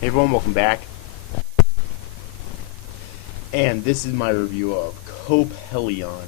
Hey everyone, welcome back. And this is my review of Coppelion,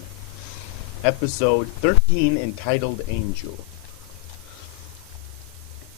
episode 13, entitled Angel.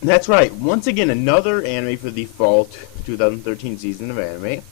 That's right, once again another anime for the fall 2013 season of anime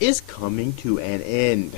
is coming to an end.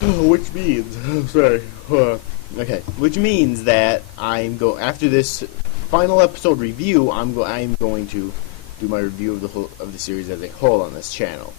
Which means, which means that after this final episode review, I'm going to do my review of the series as a whole on this channel.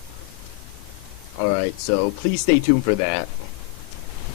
Alright, so please stay tuned for that.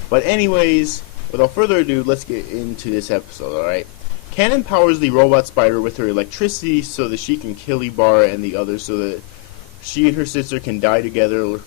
But anyways, without further ado, let's get into this episode, alright? Cannon powers the robot spider with her electricity so that she can kill Ibarra and the others so that she and her sister can die together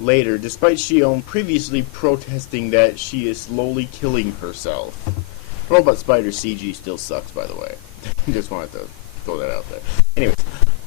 later, despite Shion previously protesting that she is slowly killing herself. Robot Spider CG still sucks, by the way. Just wanted to throw that out there. Anyways,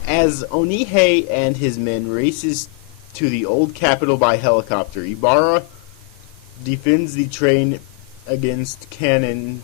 as Onihei and his men races to the old capital by helicopter, Ibarra defends the train against Cannon's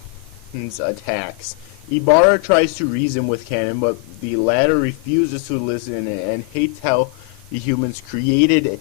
attacks. Ibarra tries to reason with Cannon, but the latter refuses to listen and hates how the humans created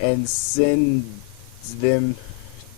and sends them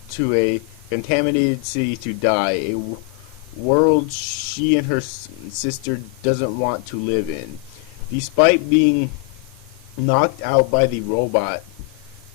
to a contaminated city to die, a world she and her sister doesn't want to live in. Despite being knocked out by the robot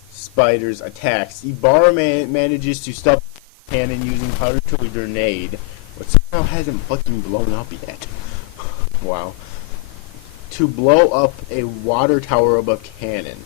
spider's attacks, Ibarra manages to stop Cannon using powder to a grenade, but somehow hasn't fucking blown up yet. Wow. To blow up a water tower above Cannon.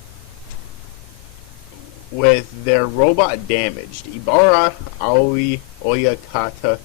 With their robot damaged, Ibarra, Aoi, Oyakata,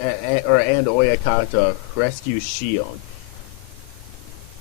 and Oyakata rescue Shion.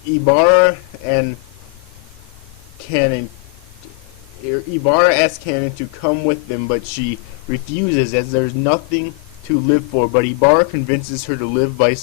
Ibarra asks Cannon to come with them, but she refuses as there's nothing to live for. But Ibarra convinces her to live by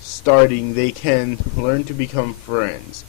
starting. They can learn to become friends.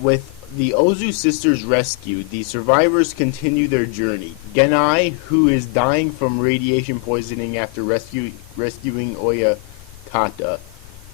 With the Ozu sisters rescued, the survivors continue their journey. Genai, who is dying from radiation poisoning after rescuing Oyakata,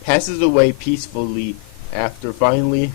passes away peacefully after finally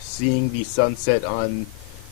seeing the sunset on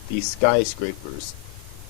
the skyscrapers.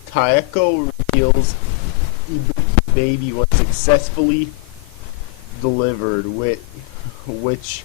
Taeko reveals Ibuki's baby was successfully delivered, which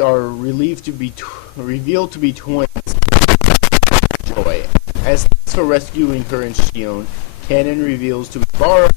are revealed to be twins. Joy. As for rescuing her and Shion, Cannon reveals to Ibarra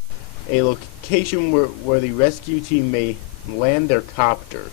a location where the rescue team may land their copter.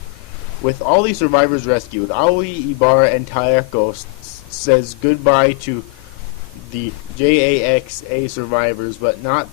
With all the survivors rescued, Aoi, Ibarra, and Taeko says goodbye to the JAXA survivors, but not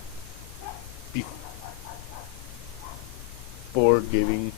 before giving.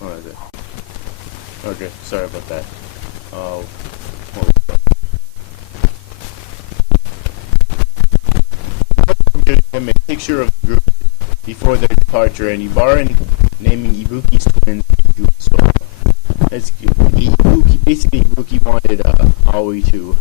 What is it? Okay, sorry about that. A picture of the group before their departure, and Ibarra naming Ibuki's twins. So that's Ibuki wanted Aoi to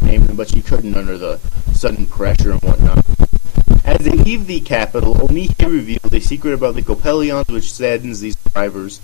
name them, but she couldn't under the sudden pressure and whatnot. As they leave the capital, Onihei reveals a secret about the Coppelions, which saddens the survivors.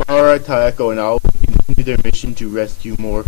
Ibarra, Taeko, and Aoi continue their mission to rescue more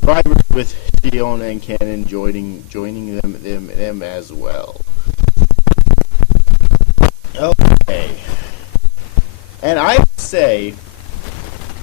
survivors, with Shion and Cannon joining them as well. Okay. And I would say,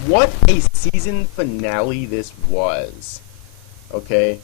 what a season finale this was. Okay?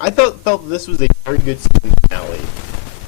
I felt this was a very good season finale.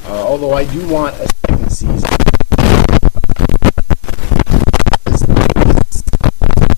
Although I do want a second season.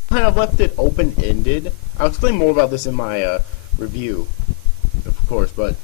Kind of left it open-ended. I'll explain more about this in my review, of course, but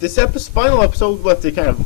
this final episode left it kind of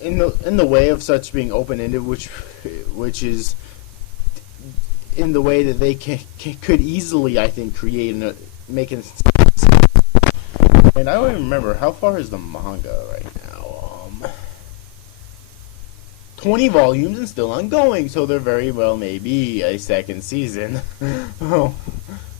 in the way of such being open-ended, which is in the way that they could easily, I think, make an. And I don't even remember how far is the manga right now. 20 volumes and still ongoing, so there very well may be a second season.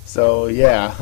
So yeah,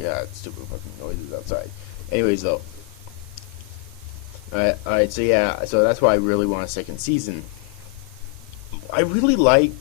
God, stupid fucking noises outside. Anyways, though. Alright, so yeah, so that's why I really want a second season. I really like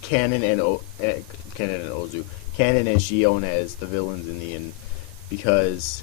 Kanon and Ozu. Kanon and Shion as the villains in the end, because,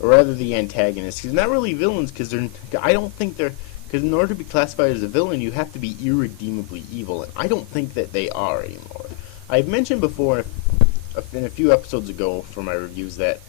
or rather the antagonists, because not really villains, because I don't think they're, because in order to be classified as a villain, you have to be irredeemably evil, and I don't think that they are anymore. I've mentioned before in a few episodes ago for my reviews that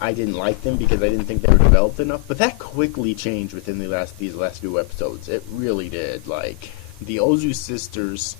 I didn't like them because I didn't think they were developed enough, but that quickly changed within these last few episodes. It really did. Like, the Ozu sisters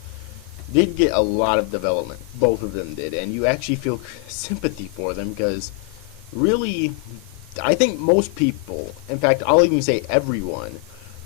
did get a lot of development. Both of them did, and you actually feel sympathy for them because, really, I think most people, in fact, I'll even say everyone,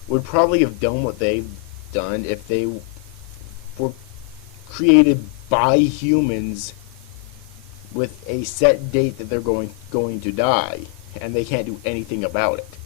would probably have done what they've done if they were created by humans with a set date that they're going to die, and they can't do anything about it.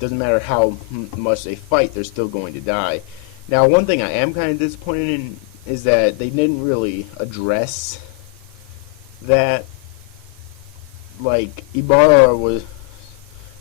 Doesn't matter how much they fight, they're still going to die. Now, one thing I am kind of disappointed in is that they didn't really address that. Like, Ibarra was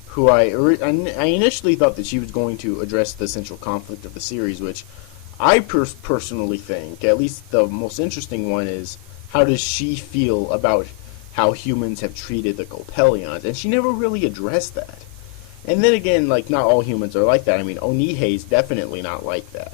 who I initially thought that she was going to address the central conflict of the series, which I personally think, at least the most interesting one, is how does she feel about how humans have treated the Coppelions? And she never really addressed that. And then again, like, not all humans are like that. I mean, Onihei's definitely not like that.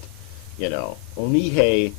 You know, Onihei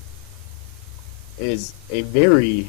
is a very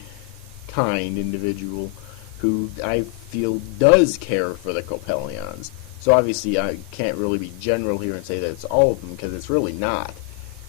kind individual who I feel does care for the Coppelions. So obviously I can't really be general here and say that it's all of them, because it's really not.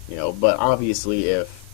You know, but obviously if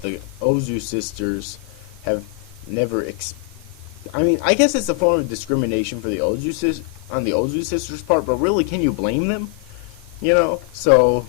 the Ozu sisters have never I mean, I guess it's a form of discrimination for the on the Ozu sisters' part, but really, can you blame them? You know, so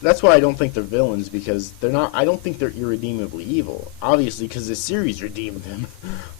that's why I don't think they're villains, because they're not. I don't think they're irredeemably evil. Obviously, because the series redeemed them.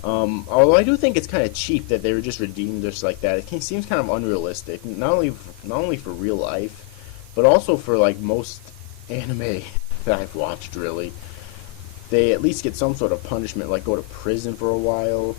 Although I do think it's kind of cheap that they were just redeemed just like that. It seems kind of unrealistic, not only for real life, but also for like most anime that I've watched. Really, they at least get some sort of punishment, like go to prison for a while.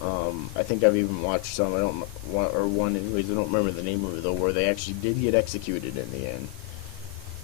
I think I've even watched some. I don't remember the name of it though, where they actually did get executed in the end.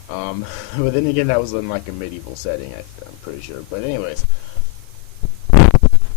But then again, that was in like a medieval setting, I'm pretty sure. But anyways,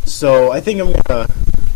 so I think I'm gonna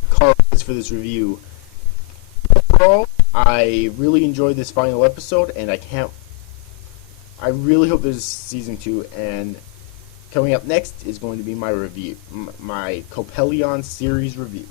call it for this review. Overall, I really enjoyed this final episode, and I really hope there's season 2. And coming up next is going to be my review, my Coppelion series review.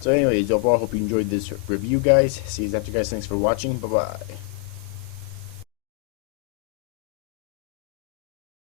So anyways, overall, I hope you enjoyed this review, guys. See you after, guys. Thanks for watching. Bye bye.